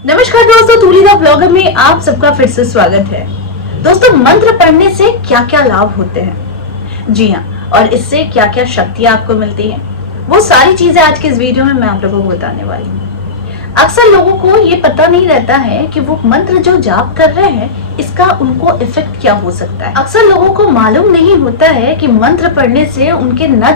नमस्कार दोस्तों, तूली the blogger में आप सबका फिर से स्वागत है। दोस्तों, मंत्र पढ़ने से क्या क्या लाभ होते हैं, जी हाँ, और इससे क्या क्या शक्तियां आपको मिलती हैं, वो सारी चीजें आज के इस वीडियो में मैं आप लोगों को बताने वाली हूँ। अक्सर लोगों को ये पता नहीं रहता है कि वो मंत्र जो जाप कर रहे हैं इसका उनको इफेक्ट क्या हो सकता है। अक्सर लोगों को मालूम नहीं होता है कि मंत्र पढ़ने से उनके न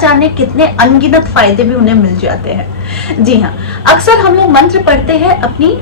जाने कितने अनगिनत फायदे भी उन्हें मिल जाते हैं। जी हाँ, अक्सर हम लोग मंत्र पढ़ते हैं अपनी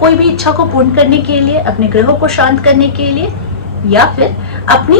कोई भी इच्छा को पूर्ण करने के लिए, अपने ग्रहों को शांत करने के लिए, या फिर अपनी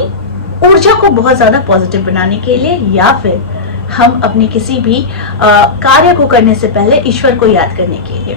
ऊर्जा को बहुत ज्यादा पॉजिटिव बनाने के लिए, या फिर हम अपने किसी भी कार्य को करने से पहले ईश्वर को याद करने के लिए।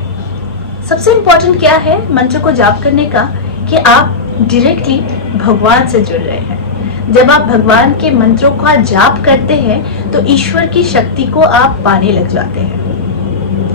सबसे इम्पोर्टेंट क्या है मंत्र को जाप करने का, कि आप डायरेक्टली भगवान से जुड़ रहे हैं। जब आप भगवान के मंत्रों का जाप करते हैं तो ईश्वर की शक्ति को आप पाने लग जाते हैं।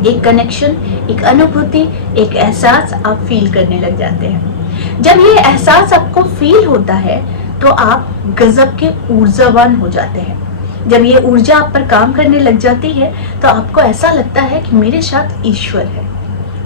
एक कनेक्शन, एक अनुभूति, एक एहसास आप फील करने लग जाते हैं। जब ये एहसास आपको फील होता है तो आप गजब के ऊर्जावान हो जाते हैं। जब ये ऊर्जा आप पर काम करने लग जाती है तो आपको ऐसा लगता है कि मेरे साथ ईश्वर है,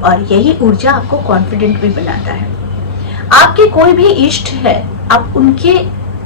और यही ऊर्जा आपको कॉन्फिडेंट भी बनाता है। आपके कोई भी इष्ट है, आप उनके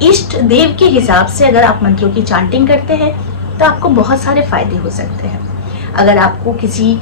इष्ट देव के हिसाब से अगर आप मंत्रों की चांटिंग करते हैं तो आपको बहुत सारे फायदे हो सकते हैं। अगर आपको किसी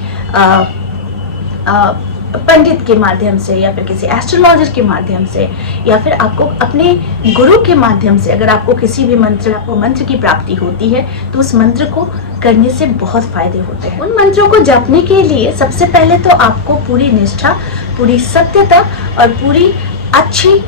पंडित के माध्यम से, या फिर किसी एस्ट्रोलॉजर के माध्यम से, या फिर आपको अपने गुरु के माध्यम से अगर आपको किसी भी मंत्र की प्राप्ति होती है तो उस मंत्र को करने से बहुत फायदे होते हैं। उन मंत्रों को जपने के लिए सबसे पहले तो आपको पूरी निष्ठा, पूरी सत्यता और पूरी अच्छी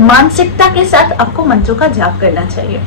मानसिकता के साथ आपको मंत्रों का जाप करना चाहिए।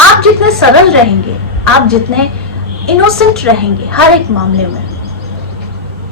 आप जितने सरल रहेंगे, आप जितने इनोसेंट रहेंगे हर एक मामले में,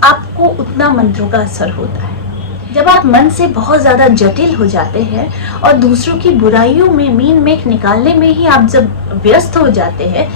आपको उतना मंत्रों का असर होता है। जब आप मन से बहुत ज्यादा जटिल हो जाते हैं और दूसरों की बुराइयों में मीन मेख निकालने में ही आप जब व्यस्त हो जाते हैं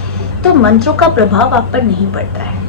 तो मंत्रों का प्रभाव आप पर नहीं पड़ता है।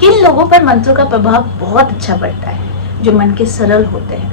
किन लोगों पर मंत्रों का प्रभाव बहुत अच्छा पड़ता है? जो मन के सरल होते हैं,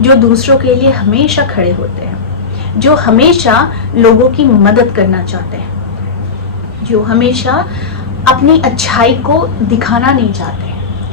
जो दूसरों के लिए हमेशा खड़े होते हैं, जो हमेशा लोगों की मदद करना चाहते हैं, जो हमेशा अपनी अच्छाई को दिखाना नहीं चाहते,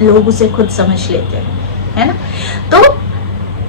लोग उसे खुद समझ लेते हैं, है ना। तो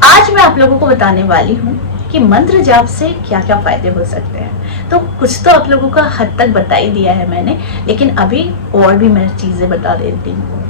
आज मैं आप लोगों को बताने वाली हूँ कि मंत्र जाप से क्या क्या फायदे हो सकते हैं। तो कुछ तो आप लोगों का हद तक बता ही दिया है मैंने, लेकिन अभी और भी मैं चीजें बता देती हूँ।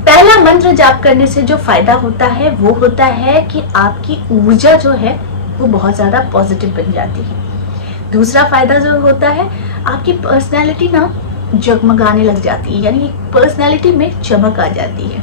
पहला, मंत्र जाप करने से जो फायदा होता है वो होता है कि आपकी ऊर्जा जो है वो बहुत ज्यादा पॉजिटिव बन जाती है। दूसरा फायदा जो होता है, आपकी पर्सनैलिटी ना जगमगाने लग जाती है, यानी पर्सनैलिटी में चमक आ जाती है।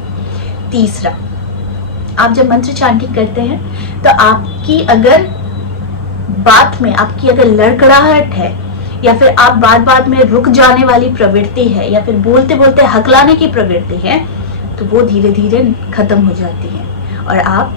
तीसरा, आप जब मंत्र चांटिंग करते हैं तो आपकी अगर बात में आपकी अगर लड़खड़ाहट है, या फिर आप बात में रुक जाने वाली प्रवृत्ति है, या फिर बोलते बोलते हकलाने की प्रवृत्ति है, तो वो धीरे धीरे खत्म हो जाती है और आप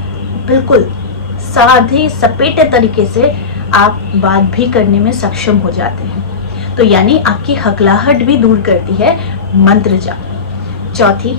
बिल्कुल साधे सपेटे तरीके से आप बात भी करने में सक्षम हो जाते हैं। तो यानी आपकी हकलाहट भी दूर करती है मंत्र जाप। चौथी,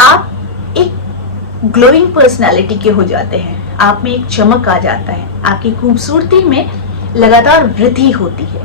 आप एक ग्लोइंग पर्सनालिटी के हो जाते हैं, आप में एक चमक आ जाता है, आपकी खूबसूरती में लगातार वृद्धि होती है।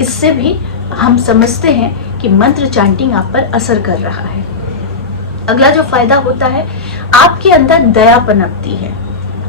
इससे भी हम समझते हैं कि मंत्र चांटिंग आप पर असर कर रहा है। अगला जो फायदा होता है, आपके अंदर दया पनपती है,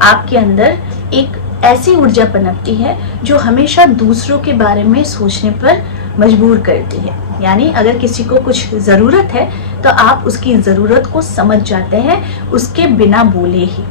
आपके अंदर एक ऐसी ऊर्जा पनपती है जो हमेशा दूसरों के बारे में सोचने पर मजबूर करती है। यानी अगर किसी को कुछ ज़रूरत है तो आप उसकी ज़रूरत को समझ जाते हैं उसके बिना बोले ही,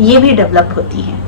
ये भी डेवलप होती है।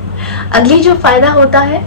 अगली जो फायदा होता है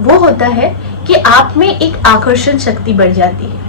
वो होता है कि आप में एक आकर्षण शक्ति बढ़ जाती है।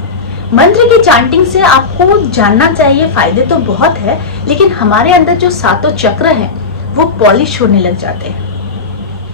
मंत्र की चांटिंग से आपको जानना चाहिए फायदे तो बहुत है, लेकिन हमारे अंदर जो सातों चक्र हैं वो पॉलिश होने लग जाते हैं।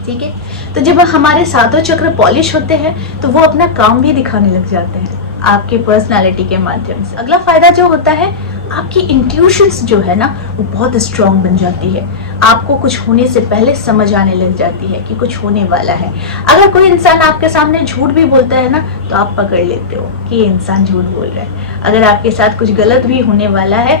ठीक है, तो जब हमारे सातों चक्र पॉलिश होते हैं तो वो अपना काम भी दिखाने लग जाते हैं आपके पर्सनालिटी के माध्यम से। अगला फायदा जो होता है, आपकी इंट्यूशंस जो है ना वो बहुत स्ट्रांग बन जाती है। आपको कुछ होने से पहले समझ आने लग जाती है कि कुछ होने वाला है। अगर कोई इंसान आपके सामने झूठ भी बोलता है ना तो आप पकड़ लेते हो कि ये इंसान झूठ बोल रहा है। अगर आपके साथ कुछ गलत भी होने वाला है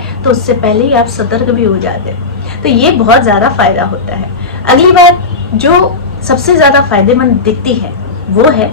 तो उससे पहले ही आप सतर्क भी हो जाते हैं। तो ये बहुत ज्यादा फायदा होता है। अगली बात जो सबसे ज्यादा फायदेमंद दिखती है वो है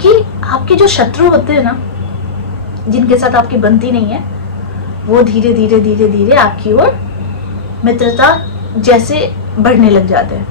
कि आपके जो शत्रु होते हैं ना, जिनके साथ आपकी बनती नहीं है, वो धीरे धीरे आपकी ओर मित्रता जैसे बढ़ने लग जाते हैं,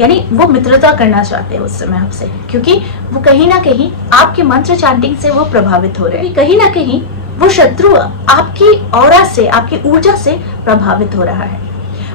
यानी वो मित्रता करना चाहते हैं उस समय आपसे, क्योंकि वो कहीं ना कहीं आपके मंत्र चैंटिंग से वो प्रभावित हो रहे हैं। कहीं ना कहीं वो शत्रु आपकी ऑरा से, आपकी ऊर्जा से प्रभावित हो रहा है।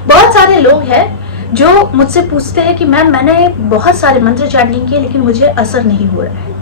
बहुत सारे लोग हैं जो मुझसे पूछते हैं कि मैम मैंने बहुत सारे मंत्र चैंटिंग किए लेकिन मुझे असर नहीं हो रहा है।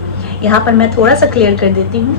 यहाँ पर मैं थोड़ा सा क्लियर कर देती हूँ।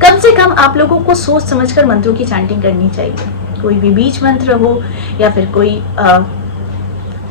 कम से कम आप लोगों को सोच समझकर मंत्रों की चैंटिंग करनी चाहिए। कोई भी बीज मंत्र हो या फिर कोई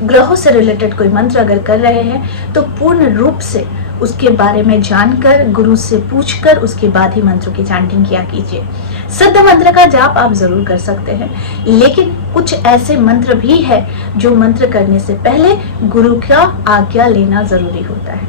ग्रहों से रिलेटेड कोई मंत्र अगर कर रहे हैं तो पूर्ण रूप से उसके बारे में जानकर, गुरु से पूछकर उसके बाद ही मंत्रों की चैंटिंग किया कीजिए। सिद्ध मंत्र का जाप आप जरूर कर सकते हैं, लेकिन कुछ ऐसे मंत्र भी है जो मंत्र करने से पहले गुरु का आज्ञा लेना जरूरी होता है।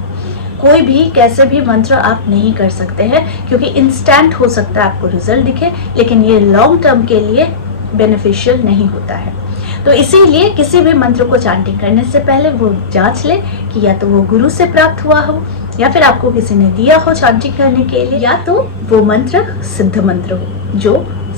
कोई भी कैसे भी मंत्र आप नहीं कर सकते हैं, क्योंकि इंस्टेंट हो सकता है आपको रिजल्ट दिखे, लेकिन ये लॉन्ग टर्म के लिए बेनिफिशियल नहीं होता है। तो इसीलिए किसी भी मंत्र को चैंटिंग करने से पहले वो जांच ले कि या तो वो गुरु से प्राप्त हुआ हो या फिर आपको किसी ने दिया हो चैंटिंग करने के लिए, या तो वो मंत्र सिद्ध मंत्र हो जो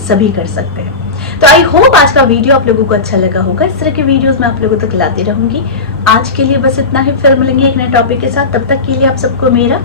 सभी कर सकते हैं। तो आई होप आज का वीडियो आप लोगों को अच्छा लगा होगा। इस तरह के वीडियोस मैं आप लोगों तक लाती रहूंगी। आज के लिए बस इतना ही, फिर मिलेंगे एक नए टॉपिक के साथ। तब तक के लिए आप सबको मेरा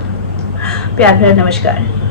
प्यार भरा नमस्कार।